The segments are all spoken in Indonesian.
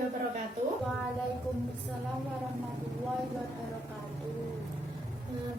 wabarakatuh. Waalaikumsalam warahmatullahi wabarakatuh.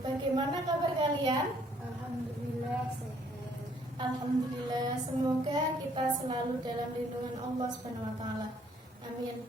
Bagaimana kabar kalian? Alhamdulillah sehat. Alhamdulillah, semoga kita selalu dalam lindungan Allah Subhanahu wa taala. Amin.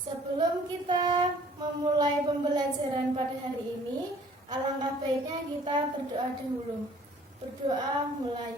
Sebelum kita memulai pembelajaran pada hari ini, alangkah baiknya kita berdoa dahulu. Berdoa mulai.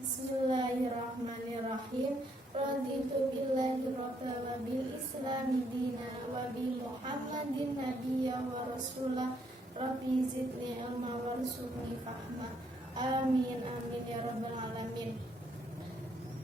Bismillahirrahmanirrahim. Raditu billahi rabba wa bil islami dina wa bi Muhammadin nabiyya wa rasulah. Rabbi zidni ilma warzuqni fahma. Amin amin ya rabbal alamin.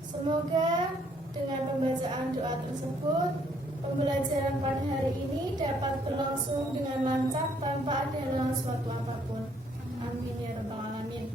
Semoga dengan pembacaan doa tersebut, pembelajaran pada hari ini dapat berlangsung dengan lancar tanpa ada halangan suatu apapun. Amin ya rabbal alamin.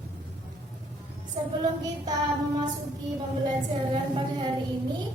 Sebelum kita memasuki pembelajaran pada hari ini,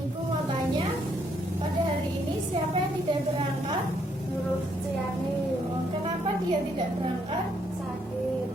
Ibu mau tanya, pada hari ini siapa yang tidak berangkat? Menurut Ciani, Kenapa dia tidak berangkat? sakit.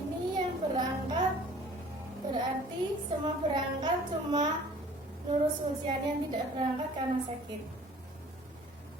Ini yang berangkat berarti semua berangkat, cuma Nurul Sucian yang tidak berangkat karena sakit.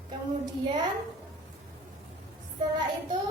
Kemudian setelah itu,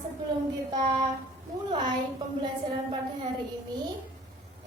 sebelum kita mulai pembelajaran pada hari ini,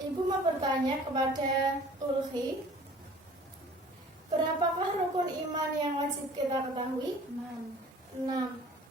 Ibu mau bertanya kepada Ulhi, berapakah rukun iman yang wajib kita ketahui? 6.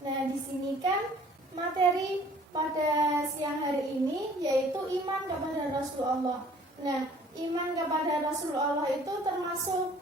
Nah, di sini kan materi pada siang hari ini yaitu iman kepada Rasulullah. Nah, iman kepada Rasulullah itu termasuk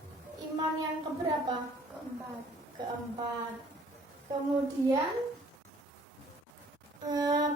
iman yang keberapa? Keempat. Kemudian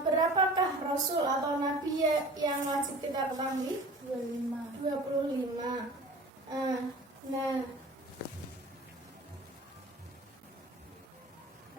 berapakah Rasul atau Nabi yang wajib kita ketahui? 25.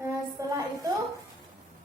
Setelah itu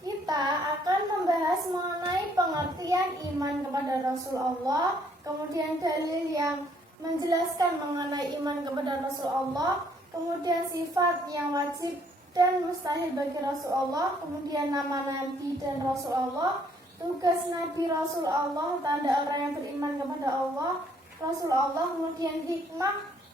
kita akan membahas mengenai pengertian iman kepada Rasulullah, kemudian dalil yang menjelaskan mengenai iman kepada Rasulullah, kemudian sifat yang wajib dan mustahil bagi Rasulullah, kemudian nama Nabi dan Rasulullah, tugas Nabi Rasulullah, tanda orang yang beriman kepada Allah, Rasulullah, kemudian hikmah,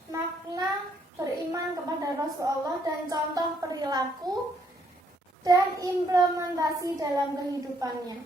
makna beriman kepada Rasulullah, dan contoh perilaku dan implementasi dalam kehidupannya.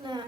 Nah,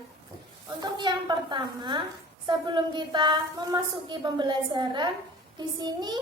untuk yang pertama, sebelum kita memasuki pembelajaran, di sini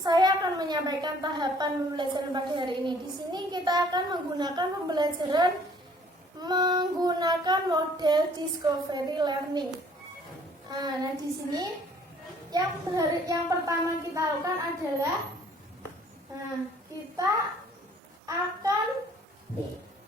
saya akan menyampaikan tahapan pembelajaran pada hari ini. Di sini kita akan menggunakan pembelajaran menggunakan model discovery learning. Nah, di sini yang pertama kita lakukan adalah kita akan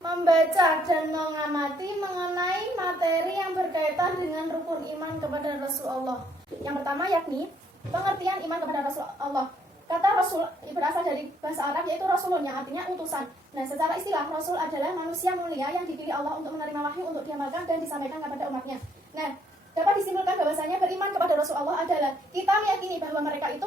membaca dan mengamati mengenai materi yang berkaitan dengan rukun iman kepada Rasulullah. Yang pertama yakni pengertian iman kepada Rasulullah. Kata Rasul berasal dari bahasa Arab yaitu Rasulun, yang artinya utusan. Nah, secara istilah Rasul adalah manusia mulia yang dipilih Allah untuk menerima wahyu untuk diamalkan dan disampaikan kepada umatnya. Nah, dapat disimpulkan bahwasanya beriman kepada Rasulullah adalah kita meyakini bahwa mereka itu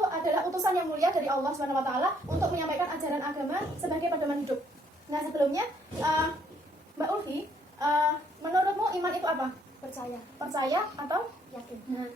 adalah utusan yang mulia dari Allah Subhanahu wa taala untuk menyampaikan ajaran agama sebagai pedoman hidup. Nah, sebelumnya Mbak Ulfi, menurutmu iman itu apa? Percaya atau yakin? Nah,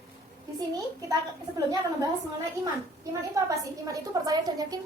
di sini kita sebelumnya akan membahas mengenai iman. Iman itu apa sih? Iman itu percaya dan yakin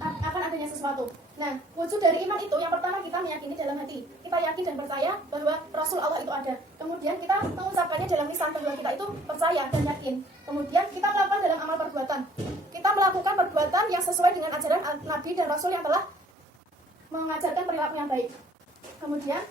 akan adanya sesuatu. Nah, wujud dari iman itu yang pertama kita meyakini dalam hati. Kita yakin dan percaya bahwa Rasul Allah itu ada. Kemudian kita mengucapkannya dalam lisan bahwa kita itu percaya dan yakin. Kemudian kita melakukan dalam amal perbuatan. Kita melakukan perbuatan yang sesuai dengan ajaran Nabi dan Rasul yang telah mengajarkan perilaku yang baik. Kemudian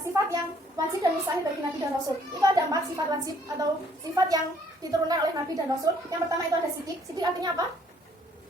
sifat yang wajib dan mustahil bagi Nabi dan Rasul. Itu ada 4 sifat wajib atau sifat yang diturunkan oleh Nabi dan Rasul. Yang pertama itu ada sidik. Sidik artinya apa?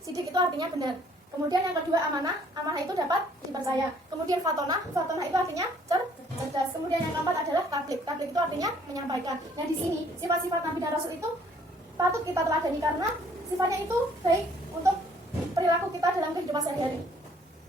Sidik itu artinya benar. Kemudian yang kedua amanah. Amanah itu dapat dipercaya. Kemudian fatonah. Fatonah itu artinya cerdas. Kemudian yang keempat adalah taklid. Taklid itu artinya menyampaikan. Nah, di sini sifat-sifat Nabi dan Rasul itu patut kita teladani karena sifatnya itu baik untuk perilaku kita dalam kehidupan sehari-hari.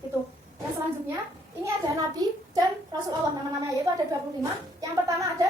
Itu. Yang selanjutnya ini ada Nabi dan Rasulullah, nama-namanya yaitu ada 25. Yang pertama ada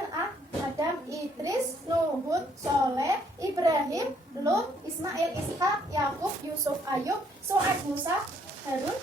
Adam, Idris, Nuh, Hud, Soleh, Ibrahim, Lut, Ismail, Ishak, Yakub, Yusuf, Ayub, Su'aib, Musa, Harun,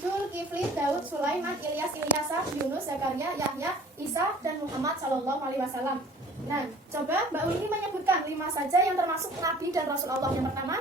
Zulkifli, Daud, Sulaiman, Ilyas, Ilyasa, Yunus, Zakaria, Yahya, Isa, dan Muhammad Sallallahu Alaihi Wasallam. Nah, coba Mbak Uli menyebutkan 5 saja yang termasuk Nabi dan Rasul Allah. Yang pertama,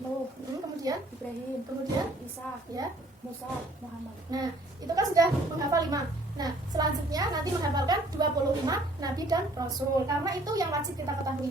Nuh, kemudian, Ibrahim, kemudian, Isa, ya. Musa, Muhammad. Nah, itu kan sudah menghafal 5. Nah, selanjutnya nanti menghafalkan 25 Nabi dan Rasul. Karena itu yang wajib kita ketahui.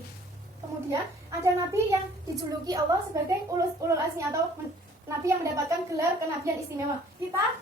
Kemudian, ada Nabi yang dijuluki Allah sebagai ulul azmi atau Nabi yang mendapatkan gelar kenabian istimewa. Kita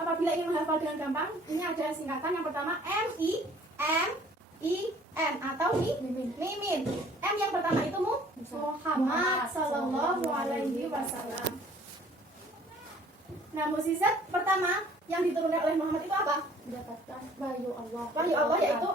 apabila ingin menghafal dengan gampang, ini ada singkatan. Yang pertama M-I-M-I-N atau Mimin. M yang pertama itu Muhammad Sallallahu Alaihi Wasallam. Nah, mukjizat pertama yang diturunkan oleh Muhammad itu apa? Mendapatkan wahyu Allah. Wahyu Allah yaitu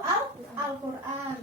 Al-Quran.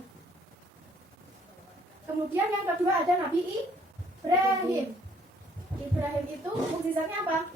Kemudian yang kedua ada Nabi Ibrahim. Ibrahim itu mukjizatnya apa?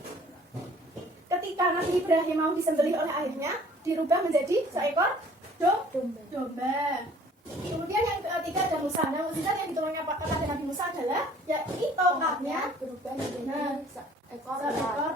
Ketika Nabi Ibrahim mau disembelih oleh ayahnya, dirubah menjadi seekor domba. Kemudian yang ketiga ada Musa. Nah, mukjizat yang diturunkan kepada Nabi Musa adalah yaitu tongkatnya berubah menjadi seekor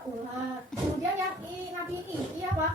ular. Kemudian yang Nabi apa?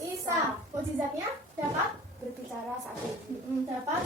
Isa. Mukjizatnya dapat berbicara saat itu. dapat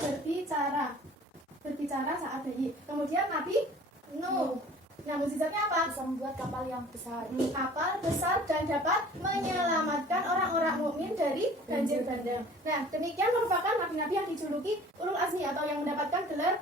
berbicara saat bayi. Kemudian Nabi Nuh. Nah, mukjizatnya apa? Bisa membuat kapal yang besar. Kapal besar dan dapat menyelamatkan orang-orang mukmin dari banjir bandang. Nah, demikian merupakan nabi-nabi yang dijuluki ulul azmi atau yang mendapatkan gelar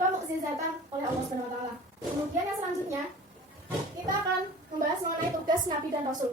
kemukjizatan oleh Allah Subhanahu wa taala. Kemudian yang selanjutnya kita akan membahas mengenai tugas nabi dan rasul.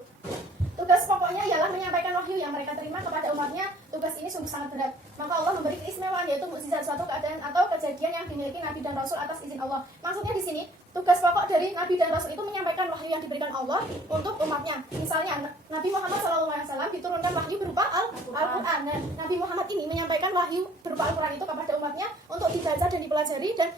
Tugas pokoknya ialah menyampaikan wahyu yang mereka terima kepada umatnya. Tugas ini sungguh sangat berat. Maka Allah memberi keistimewaan yaitu mukjizat suatu keadaan atau kejadian yang dimiliki nabi dan rasul atas izin Allah. Maksudnya di sini tugas pokok dari nabi dan rasul itu menyampaikan wahyu yang diberikan Allah untuk umatnya. Misalnya Nabi Muhammad SAW diturunkan wahyu berupa Al-Quran. Nah, Nabi Muhammad ini menyampaikan wahyu berupa Al-Quran itu kepada umatnya untuk dibaca dan dipelajari dan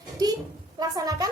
dilaksanakan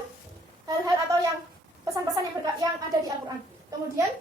hal-hal atau yang pesan-pesan yang ada di Al-Quran. Kemudian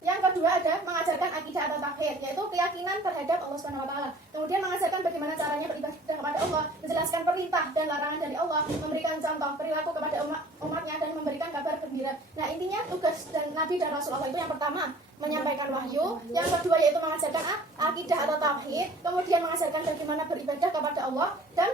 yang kedua ada mengajarkan akidah atau tauhid, yaitu keyakinan terhadap Allah Subhanahu wa taala. Kemudian mengajarkan bagaimana caranya beribadah kepada Allah, menjelaskan perintah dan larangan dari Allah, memberikan contoh perilaku kepada umatnya dan memberikan kabar gembira. Nah, intinya tugas dan nabi dan rasul Allah itu yang pertama menyampaikan wahyu, yang kedua yaitu mengajarkan akidah atau tauhid, kemudian mengajarkan bagaimana beribadah kepada Allah dan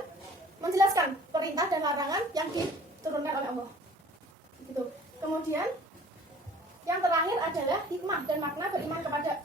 menjelaskan perintah dan larangan yang diturunkan oleh Allah. Gitu. Kemudian yang terakhir adalah hikmah dan makna beriman kepada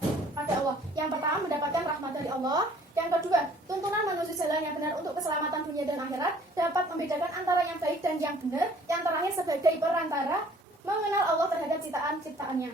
Allah. Yang pertama mendapat rahmat dari Allah. Yang kedua, tuntunan menuju jalan yang benar untuk keselamatan dunia dan akhirat, dapat membedakan antara yang baik dan yang benar. Yang terakhir sebagai perantara mengenal Allah terhadap ciptaannya.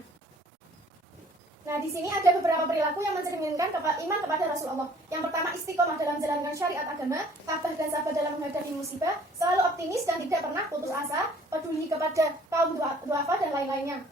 Nah, di sini ada beberapa perilaku yang mencerminkan iman kepada Rasulullah. Yang pertama, istiqomah dalam menjalankan syariat agama, tabah dan sabar dalam menghadapi musibah, selalu optimis dan tidak pernah putus asa, peduli kepada kaum duafa dan lain-lainnya.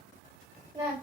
Nah,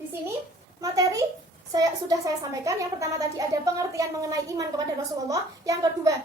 di sini materi sudah saya sampaikan. Yang pertama tadi ada pengertian mengenai iman kepada Rasulullah. Yang kedua,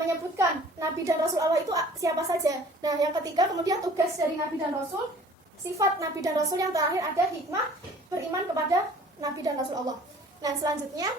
menyebutkan Nabi dan Rasul Allah itu siapa saja. Nah, yang ketiga kemudian tugas dari Nabi dan Rasul, sifat Nabi dan Rasul. Yang terakhir ada hikmah beriman kepada Nabi dan Rasul Allah. Nah, selanjutnya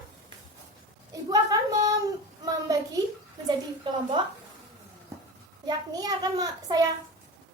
Ibu akan membagi menjadi kelompok, yakni akan saya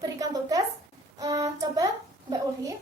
berikan tugas. Coba Mbak Ulhi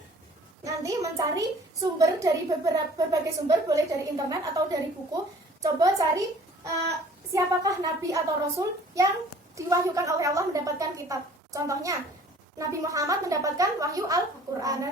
nanti mencari sumber dari berbagai sumber, boleh dari internet atau dari buku. Coba cari siapakah Nabi atau Rasul yang diwahyukan oleh Allah mendapatkan kitab. Contohnya, Nabi Muhammad mendapatkan wahyu Al-Quran.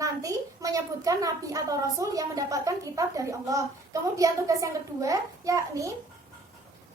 Nanti menyebutkan Nabi atau Rasul yang mendapatkan kitab dari Allah. Kemudian tugas yang kedua, yakni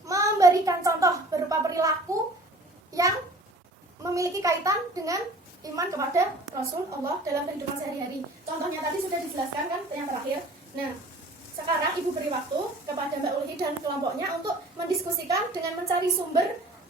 memberikan contoh berupa perilaku yang memiliki kaitan dengan iman kepada Rasul Allah dalam kehidupan sehari-hari. Contohnya tadi sudah dijelaskan kan yang terakhir. Nah, sekarang Ibu beri waktu kepada Mbak Ulhi dan kelompoknya untuk mendiskusikan dengan mencari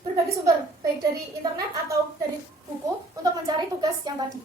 berbagai sumber, baik dari internet atau dari buku, untuk mencari tugas yang tadi.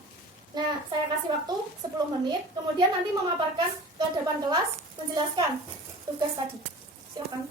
Nah, saya kasih waktu 10 menit, kemudian nanti memaparkan ke depan kelas, menjelaskan tugas tadi. Silakan.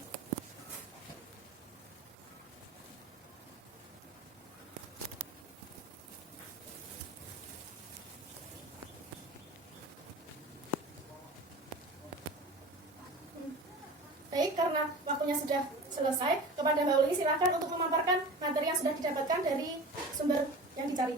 Baik, karena waktunya sudah selesai, kepada Mbak Uli silakan untuk memaparkan materi yang sudah didapatkan dari sumber yang dicari.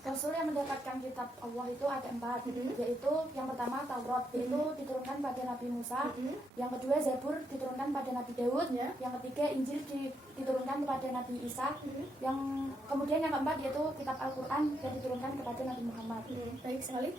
Rasul yang mendapatkan kitab Allah itu ada 4, yaitu yang pertama Taurat, yaitu diturunkan pada Nabi Musa, yang kedua Zabur diturunkan pada Nabi Daud, Ya. yang ketiga Injil diturunkan kepada Nabi Isa, yang kemudian yang keempat yaitu kitab Al-Quran yang diturunkan kepada Nabi Muhammad. Baik sekali.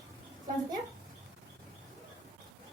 Selanjutnya,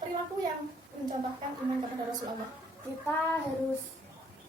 perilaku yang mencontohkan iman kepada Rasulullah. Kita harus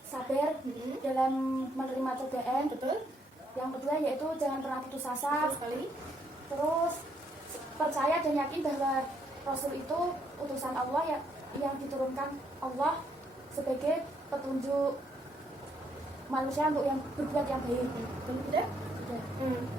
sabar dalam menerima cobaan. Betul? Yang kedua yaitu jangan pernah putus asa. Betul sekali. Terus percaya dan yakin bahwa Rasul itu utusan Allah yang diturunkan Allah sebagai petunjuk manusia untuk yang berbuat yang baik. Betul tidak?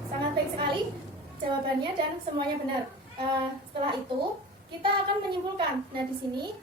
Sangat baik sekali jawabannya dan semuanya benar. Setelah itu kita akan menyimpulkan. Nah, di sini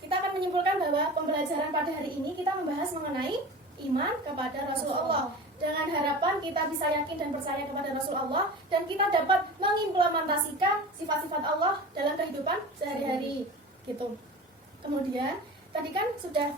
kita akan menyimpulkan bahwa pembelajaran pada hari ini kita membahas mengenai iman kepada Rasulullah. Dengan harapan kita bisa yakin dan percaya kepada Rasulullah dan kita dapat mengimplementasikan sifat-sifat Allah dalam kehidupan sehari-hari. Gitu. Kemudian tadi kan sudah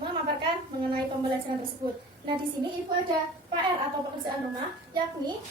memaparkan mengenai pembelajaran tersebut. Nah, di sini Ibu ada PR atau pekerjaan rumah, yakni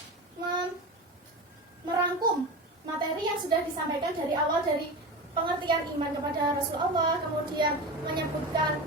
merangkum materi yang sudah disampaikan dari awal, dari pengertian iman kepada Rasulullah, kemudian menyebutkan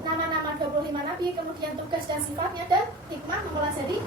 nama-nama 25 nabi, kemudian tugas dan sifatnya, dan hikmah mempelajari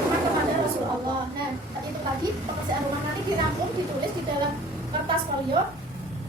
iman kepada Rasulullah. Nah, itu tadi pekerjaan rumah nanti dirangkum, ditulis di dalam kertas folio.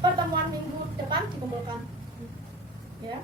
Pertemuan minggu depan dikumpulkan. Ya.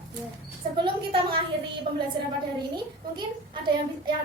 Sebelum kita mengakhiri pembelajaran pada hari ini, mungkin ada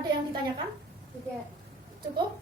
yang ditanyakan? Tidak. Cukup?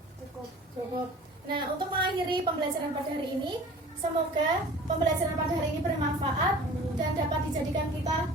Cukup. Nah, untuk mengakhiri pembelajaran pada hari ini, semoga pembelajaran pada hari ini bermanfaat dan dapat dijadikan kita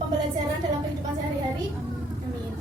pembelajaran dalam kehidupan sehari-hari. Amin.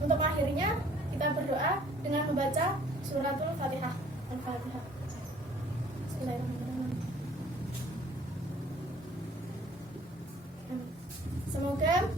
Untuk mengakhirinya, kita berdoa dengan membaca suratul Fatihah. Al-Fatihah. Bismillahirrahmanirrahim. Semoga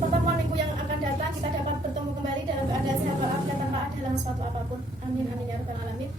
pertemuan minggu yang akan datang kita dapat bertemu kembali dalam keadaan sehat walafiat tanpa ada dalam suatu apapun. Amin amin ya rabbal alamin.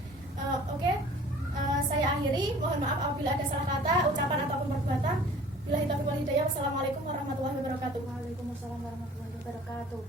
Saya akhiri. Mohon maaf apabila ada salah kata, ucapan ataupun perbuatan. Billahi taufiq wal hidayah. Wassalamualaikum warahmatullahi wabarakatuh. Waalaikumsalam warahmatullahi wabarakatuh.